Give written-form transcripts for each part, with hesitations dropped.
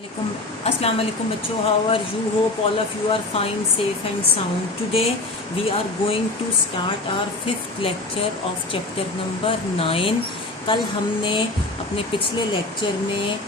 Assalamu alaikum bachcho, how are you? Hope all of you are fine, safe and sound. Today we are going to start our fifth lecture of chapter number 9. कल हमने अपने पिछले lecture में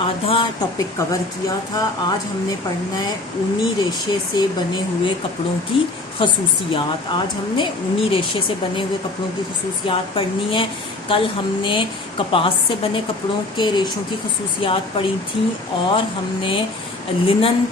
आधा topic cover किया था। आज हमने पढ़ना है ऊनी रेशे से बने हुए कपड़ों की खसूसियात। आज हमने ऊनी रेशे से बने हुए कपड़ों की खसूसियात पढ़नी है। कल हमने कपास से बने कपड़ों के रेशों की खसूसियात पढ़ी थी और हमने लिनन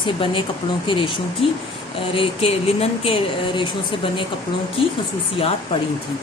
से बने कपड़ों के रेशों की लिनन के रेशों से बने कपड़ों की खसूसियात पढ़ी थी।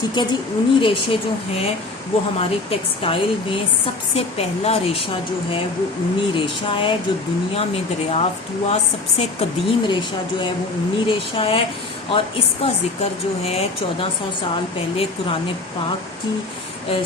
ठीक है जी। ऊनी रेशे जो हैं वो हमारी टेक्सटाइल में सबसे पहला रेशा जो है वो ऊनी रेशा है, जो दुनिया में दरियाफ्त हुआ। सबसे कदीम रेशा जो है वो ऊनी रेशा है और इसका ज़िक्र जो है 1400 साल पहले कुरान पाक की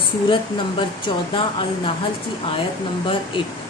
सूरत नंबर 14 अल नहल की आयत नंबर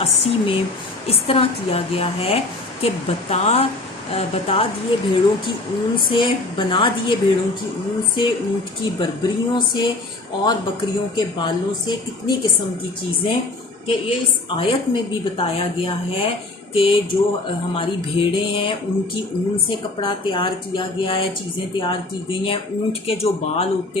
80 में इस तरह किया गया है कि बता दिए भेड़ों की ऊन से, बना दिए भेड़ों की ऊन से, ऊँट की बर्बरियों से और बकरियों के बालों से कितनी किस्म की चीज़ें, कि ये इस आयत में भी बताया गया है कि जो हमारी भेड़ें हैं उनकी ऊन से कपड़ा तैयार किया गया है, चीज़ें तैयार की गई हैं। ऊँट के जो बाल होते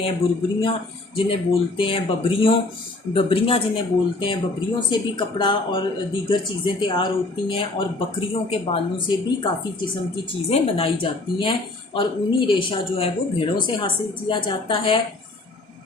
हैं, बुरबरियाँ जिन्हें बोलते हैं, बबरियाँ जिन्हें बोलते हैं, बबरियों से भी कपड़ा और दीगर चीज़ें तैयार होती हैं और बकरियों के बालों से भी काफ़ी किस्म की चीज़ें बनाई जाती हैं। और ऊनी रेशा जो है वो भेड़ों से हासिल किया जाता है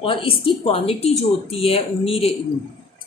और इसकी क्वालिटी जो होती है ऊनी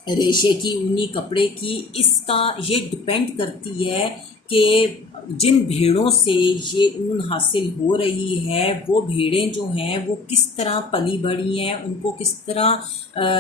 रेशे की, ऊनी कपड़े की, इसका ये डिपेंड करती है कि जिन भेड़ों से ये ऊन हासिल हो रही है वो भेड़ें जो हैं वो किस तरह पली बढ़ी हैं, उनको किस तरह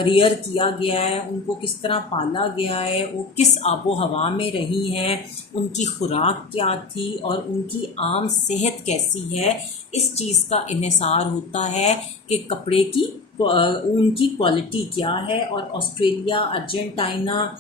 रियर किया गया है, उनको किस तरह पाला गया है, वो किस आबो हवा में रही हैं, उनकी खुराक क्या थी और उनकी आम सेहत कैसी है। इस चीज़ का इन्हिसार होता है कि कपड़े की ऊन की क्वालिटी क्या है। और ऑस्ट्रेलिया, अर्जेंटीना,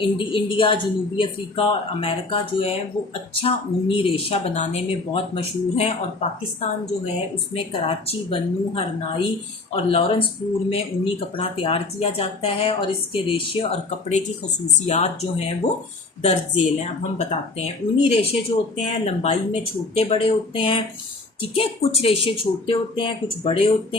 इंडिया, जनूबी अफ्रीका और अमेरिका जो है वो अच्छा ऊनी रेशा बनाने में बहुत मशहूर हैं। और पाकिस्तान जो है उसमें कराची, बन्नू, हरनाई और लॉरेंसपुर में ऊनी कपड़ा तैयार किया जाता है और इसके रेशे और कपड़े की खसूसियात जो हैं वो दर्ज झेल हैं। अब हम बताते हैं। ऊनी रेशे जो होते हैं लंबाई में छोटे बड़े होते हैं। ठीक है, कुछ रेशे छोटे होते हैं, कुछ बड़े होते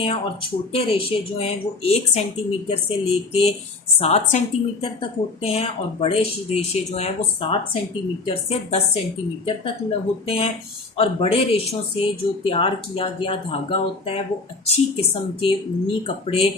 हैं और छोटे रेशे जो हैं वो 1 सेंटीमीटर से लेके 7 सेंटीमीटर तक होते हैं और बड़े रेशे जो हैं वो 7 सेंटीमीटर से 10 सेंटीमीटर तक होते हैं। और बड़े रेशों से जो तैयार किया गया धागा होता है वो अच्छी किस्म के ऊनी कपड़े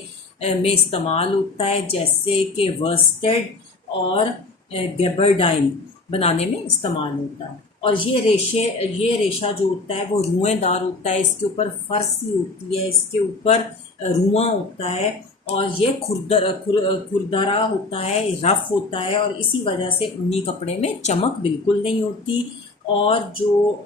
में इस्तेमाल होता है, जैसे कि वर्स्टेड और गैबरडाइन बनाने में इस्तेमाल होता है। और ये रेशा जो होता है वो रुएदार होता है, इसके ऊपर फर्सी होती है, इसके ऊपर रुआं होता है और ये खुरदरा होता है, रफ़ होता है और इसी वजह से ऊनी कपड़े में चमक बिल्कुल नहीं होती। और जो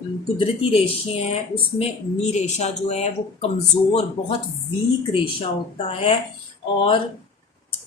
कुदरती रेशे हैं उसमें ऊनी रेशा जो है वो कमज़ोर, बहुत वीक रेशा होता है। और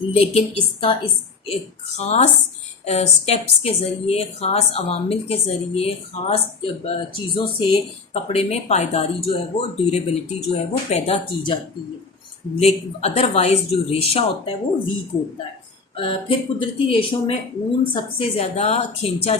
लेकिन इसका एक ख़ास स्टेप्स के ज़रिए, ख़ास अवामिल के ज़रिए, ख़ास चीज़ों से कपड़े में पायदारी जो है वो, ड्यूरेबिलिटी जो है वो पैदा की जाती है। लेकिन अदरवाइज़ जो रेशा होता है वो वीक होता है। फिर कुदरती रेशों में ऊन सबसे ज़्यादा खींचा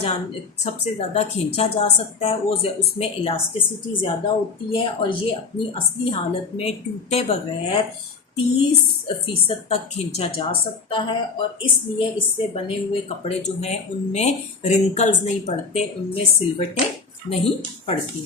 जा सकता है, वो उसमें इलास्टिसिटी ज़्यादा होती है और ये अपनी असली हालत में टूटे बगैर 30% तक खींचा जा सकता है। और इसलिए इससे बने हुए कपड़े जो हैं उनमें रिंकल्स नहीं पड़ते, उनमें सिलवटें नहीं पड़ती।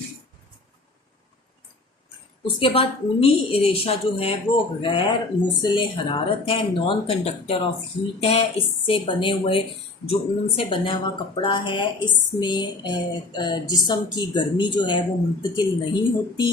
उसके बाद ऊनी रेशा जो है वो गैर मुसले हरारत है, नॉन कंडक्टर ऑफ हीट है। इससे बने हुए जो ऊन से बना हुआ कपड़ा है इसमें जिस्म की गर्मी जो है वो मुंतकिल नहीं होती।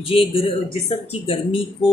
ये जिस्म की गर्मी को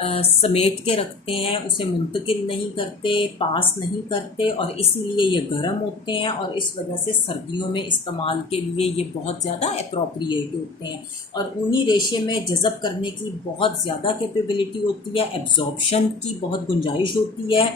समेट के रखते हैं, उसे मुंतकिल नहीं करते, पास नहीं करते और इसीलिए ये गर्म होते हैं और इस वजह से सर्दियों में इस्तेमाल के लिए ये बहुत ज़्यादा एप्रोप्रिएट होते हैं। और ऊनी रेशे में जज़ब करने की बहुत ज़्यादा कैपेबिलिटी होती है, एब्जॉर्प्शन की बहुत गुंजाइश होती है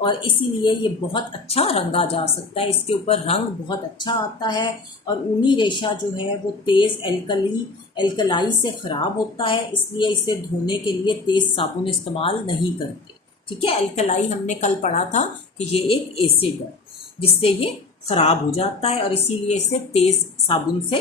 और इसीलिए ये बहुत अच्छा रंगा जा सकता है, इसके ऊपर रंग बहुत अच्छा आता है। और ऊनी रेशा जो है वो तेज़ एल्कलाई से ख़राब होता है, इसलिए इसे धोने के लिए तेज़ साबुन इस्तेमाल नहीं करते। ठीक है, अल्कलाई हमने कल पढ़ा था कि ये एक एसिड है जिससे ये ख़राब हो जाता है और इसीलिए इसे तेज़ साबुन से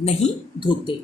नहीं धोते।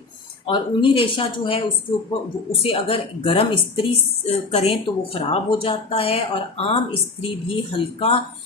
और ऊनी रेशा जो है उसके ऊपर उसे अगर गर्म इस्त्री करें तो वो ख़राब हो जाता है। और आम इस्त्री भी हल्का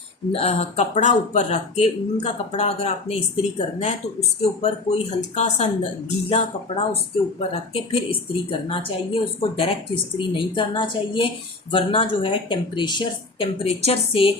कपड़ा ऊपर रख के, ऊन का कपड़ा अगर आपने इस्त्री करना है तो उसके ऊपर कोई हल्का सा गीला कपड़ा उसके ऊपर रख के फिर इस्त्री करना चाहिए, उसको डायरेक्ट इस्त्री नहीं करना चाहिए, वरना जो है टेम्परेचर से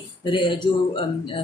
जो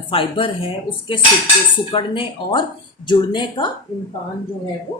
फाइबर है उसके सिकुड़ने और जुड़ने का इम्कान जो है वो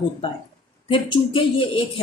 होता है। फिर चूँकि ये एक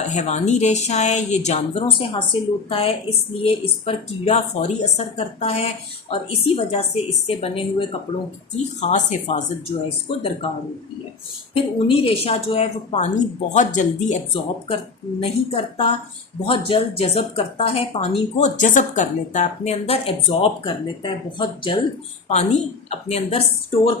हैवानी रेशा है, ये जानवरों से हासिल होता है, इसलिए इस पर कीड़ा फौरी असर करता है और इसी वजह से इससे बने हुए कपड़ों की ख़ास हिफाजत जो है इसको दरकार होती है। फिर ऊनी रेशा जो है वो पानी बहुत जल्दी एब्जॉर्ब नहीं करता, बहुत जल्द जज़ब करता है, पानी को जज़ब कर लेता है, अपने अंदर एब्जॉर्ब कर लेता है, बहुत जल्द पानी अपने अंदर स्टोर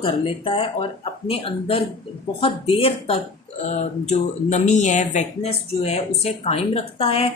कर लेता है और अपने अंदर बहुत देर तक जो नमी है, वेटनेस जो है उसे कायम रखता है।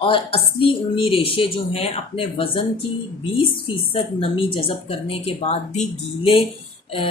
और असली ऊनी रेशे जो हैं अपने वज़न की 20% नमी जज़ब करने के बाद भी गीले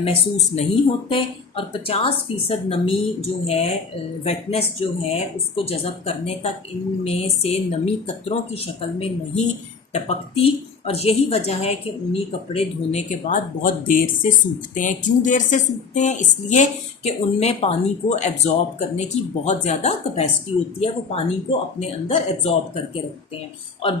महसूस नहीं होते और 50% नमी जो है वेटनेस जो है उसको जज़ब करने तक इनमें से नमी कतरों की शक्ल में नहीं टपकती। और यही वजह है कि ऊनी कपड़े धोने के बाद बहुत देर से सूखते हैं। क्यों देर से सूखते हैं? इसलिए कि उनमें पानी को एब्जॉर्ब करने की बहुत ज़्यादा कैपेसिटी होती है, वो पानी को अपने अंदर एब्जॉर्ब करके रखते हैं। और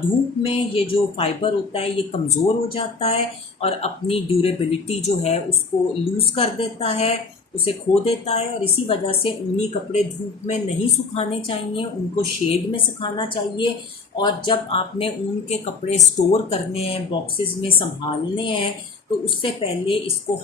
धूप में ये जो फाइबर होता है ये कमज़ोर हो जाता है और अपनी ड्यूरेबिलिटी जो है उसको लूज़ कर देता है, उसे खो देता है। और इसी वजह से ऊनी कपड़े धूप में नहीं सुखाने चाहिए, उनको शेड में सुखाना चाहिए। और जब आपने ऊन के कपड़े स्टोर करने हैं, बॉक्सेस में संभालने हैं, तो उससे पहले इसको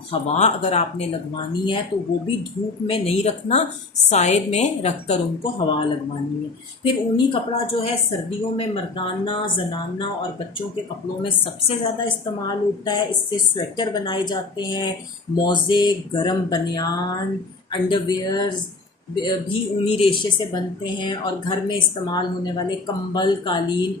हवा अगर आपने लगवानी है तो वो भी धूप में नहीं रखना, साए में रखकर उनको हवा लगवानी है। फिर ऊनी कपड़ा जो है सर्दियों में मर्दाना, जनाना और बच्चों के कपड़ों में सबसे ज़्यादा इस्तेमाल होता है। इससे स्वेटर बनाए जाते हैं, मोज़े, गरम बनियान, अंडरवेयर्स भी ऊनी रेशे से बनते हैं। और घर में इस्तेमाल होने वाले कंबल, कालीन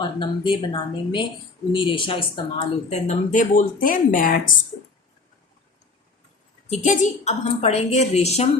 और नमदे बनाने में ऊनी रेशा इस्तेमाल होता है। नमदे बोलते हैं मैट्स को। ठीक है जी, अब हम पढ़ेंगे रेशम।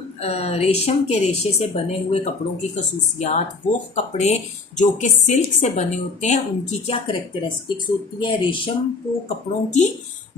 रेशम के रेशे से बने हुए कपड़ों की खसूसियात। वो कपड़े जो कि सिल्क से बने होते हैं उनकी क्या करैक्टरिस्टिक्स होती है। रेशम को कपड़ों की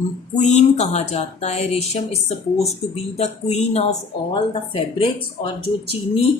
क्वीन कहा जाता है। रेशम is suppose to be the queen of all the fabrics. और जो चीनी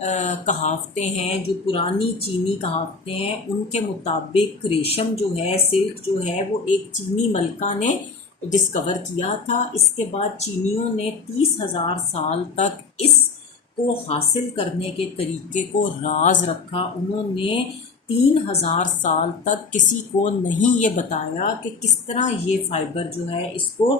कहावतें हैं, जो पुरानी चीनी कहावतें हैं, उनके मुताबिक रेशम जो है, सिल्क जो है, वो एक चीनी मलका ने डिस्कवर किया था। इसके बाद चीनियों ने 30,000 साल तक इसको हासिल करने के तरीके को राज रखा। उन्होंने 3,000 साल तक किसी को नहीं ये बताया कि किस तरह ये फाइबर जो है इसको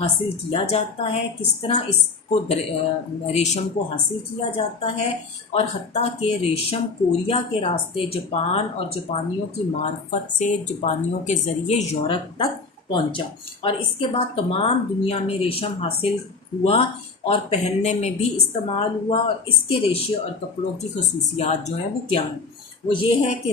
हासिल किया जाता है, किस तरह इसको रेशम को हासिल किया जाता है। और हत्ता के रेशम कोरिया के रास्ते जापान और जापानियों की मार्फत से, जापानियों के ज़रिए यूरोप तक पहुंचा। और इसके बाद तमाम दुनिया में रेशम हासिल हुआ और पहनने में भी इस्तेमाल हुआ। और इसके रेशे और कपड़ों की खसूसियात जो हैं वो क्या हैं? वो ये है कि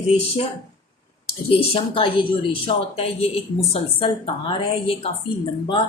रेशम का ये जो रेशा होता है ये एक मुसलसल तार है। ये काफ़ी लंबा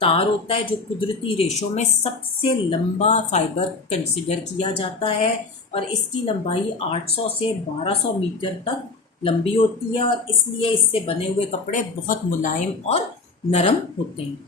तार होता है जो कुदरती रेशों में सबसे लंबा फाइबर कंसिडर किया जाता है। और इसकी लंबाई 800 से 1200 मीटर तक लंबी होती है और इसलिए इससे बने हुए कपड़े बहुत मुलायम और नरम होते हैं।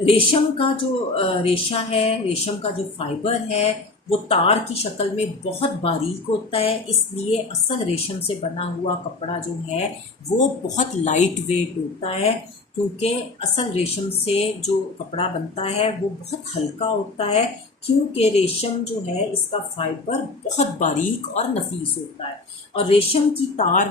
रेशम का जो रेशा है, रेशम का जो फाइबर है वो तार की शक्ल में बहुत बारीक होता है, इसलिए असल रेशम से बना हुआ कपड़ा जो है वो बहुत लाइट वेट होता है। क्योंकि असल रेशम से जो कपड़ा बनता है वो बहुत हल्का होता है, क्योंकि रेशम जो है इसका फाइबर बहुत बारीक और नफीस होता है। और रेशम की तार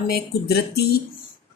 में कुदरती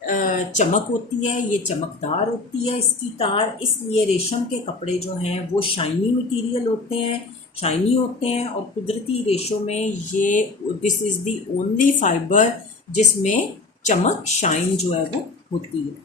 चमक होती है, ये चमकदार होती है इसकी तार, इसलिए रेशम के कपड़े जो हैं वो शाइनी मटेरियल होते हैं, शाइनी होते हैं। और कुदरती रेशों में ये this is the only fibre जिसमें चमक, शाइन जो है वो होती है।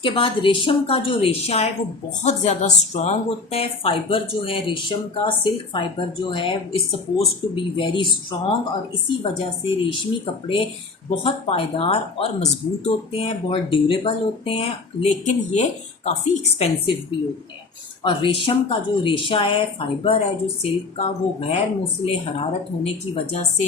उसके बाद रेशम का जो रेशा है वो बहुत ज़्यादा स्ट्रॉन्ग होता है। फाइबर जो है रेशम का, सिल्क फाइबर जो है is suppose to be very strong, और इसी वजह से रेशमी कपड़े बहुत पायदार और मजबूत होते हैं, बहुत ड्यूरेबल होते हैं, लेकिन ये काफ़ी एक्सपेंसिव भी होते हैं। और रेशम का जो रेशा है, फाइबर है जो सिल्क का, वो गैर मुसले हरारत होने की वजह से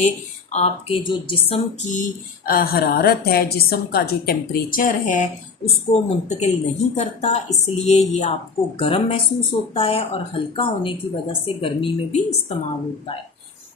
आपके जो जिस्म की हरारत है, जिस्म का जो टेम्परेचर है उसको मुंतकिल नहीं करता, इसलिए ये आपको गर्म महसूस होता है और हल्का होने की वजह से गर्मी में भी इस्तेमाल होता है।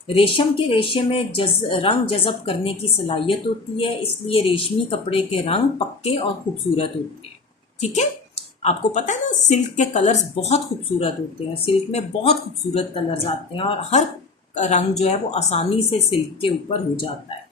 रेशम के रेशे में रंग जज़ब करने की सलाहियत होती है, इसलिए रेशमी कपड़े के रंग पक्के और खूबसूरत होते हैं। ठीक है, आपको पता है ना, सिल्क के कलर्स बहुत खूबसूरत होते हैं, सिल्क में बहुत खूबसूरत कलर्स आते हैं और हर रंग जो है वो आसानी से सिल्क के ऊपर हो जाता है।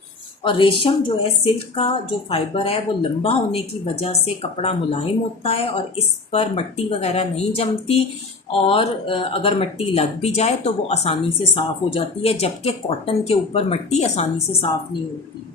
और रेशम जो है, सिल्क का जो फाइबर है वो लंबा होने की वजह से कपड़ा मुलायम होता है और इस पर मिट्टी वगैरह नहीं जमती, और अगर मिट्टी लग भी जाए तो वो आसानी से साफ़ हो जाती है, जबकि कॉटन के ऊपर मिट्टी आसानी से साफ़ नहीं होती।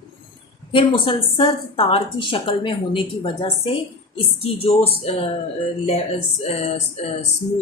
फिर मुसलसल तार की शक्ल में होने की वजह से इसकी जो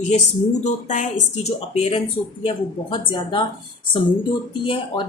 ये स्मूथ होता है, इसकी जो अपीयरेंस होती है वो बहुत ज़्यादा स्मूथ होती है, और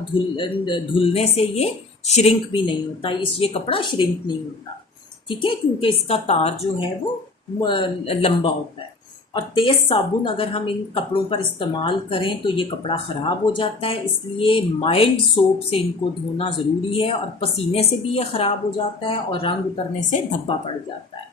धुलने से ये श्रिंक भी नहीं होता, ये कपड़ा श्रिंक नहीं होता। ठीक है, क्योंकि इसका तार जो है वो लंबा होता है। और तेज़ साबुन अगर हम इन कपड़ों पर इस्तेमाल करें तो ये कपड़ा ख़राब हो जाता है, इसलिए माइल्ड सोप से इनको धोना ज़रूरी है। और पसीने से भी ये ख़राब हो जाता है और रंग उतरने से धब्बा पड़ जाता है।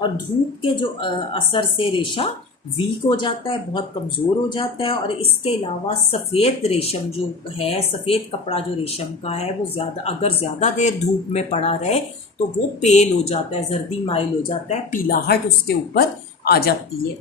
और धूप के जो असर से रेशा वीक हो जाता है, बहुत कमज़ोर हो जाता है। और इसके अलावा सफ़ेद रेशम जो है, सफ़ेद कपड़ा जो रेशम का है वो अगर ज़्यादा देर धूप में पड़ा रहे तो वो पेल हो जाता है, जर्दी माइल हो जाता है, पीलाहट उसके ऊपर आ जाती है।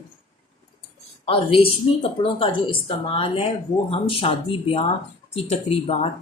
और रेशमी कपड़ों का जो इस्तेमाल है वो हम शादी ब्याह की तकरीबात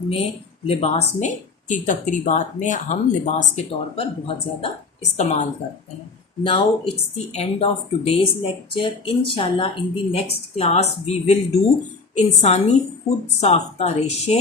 में हम लिबास के तौर पर बहुत ज़्यादा इस्तेमाल करते हैं। Now it's the end of today's lecture. इंशाल्लाह in the next class we will do इंसानी खुद साख्ता रेशे,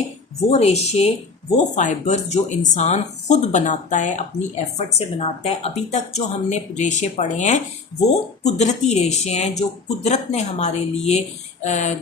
वो फाइबर जो इंसान खुद बनाता है, अपनी एफ़र्ट से बनाता है। अभी तक जो हमने रेशे पढ़े हैं वो कुदरती रेशे हैं जो कुदरत ने हमारे लिए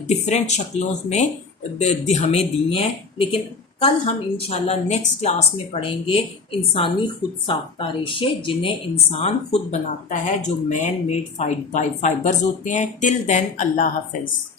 डिफरेंट शक्लों में हमें दिए हैं, लेकिन कल हम इंशाल्लाह नेक्स्ट क्लास में पढ़ेंगे इंसानी खुद साख्ता रेशे जिन्हें इंसान खुद बनाता है, जो मैन मेड फाइबर्स होते हैं। टिल देन, अल्लाह हाफ़िज़।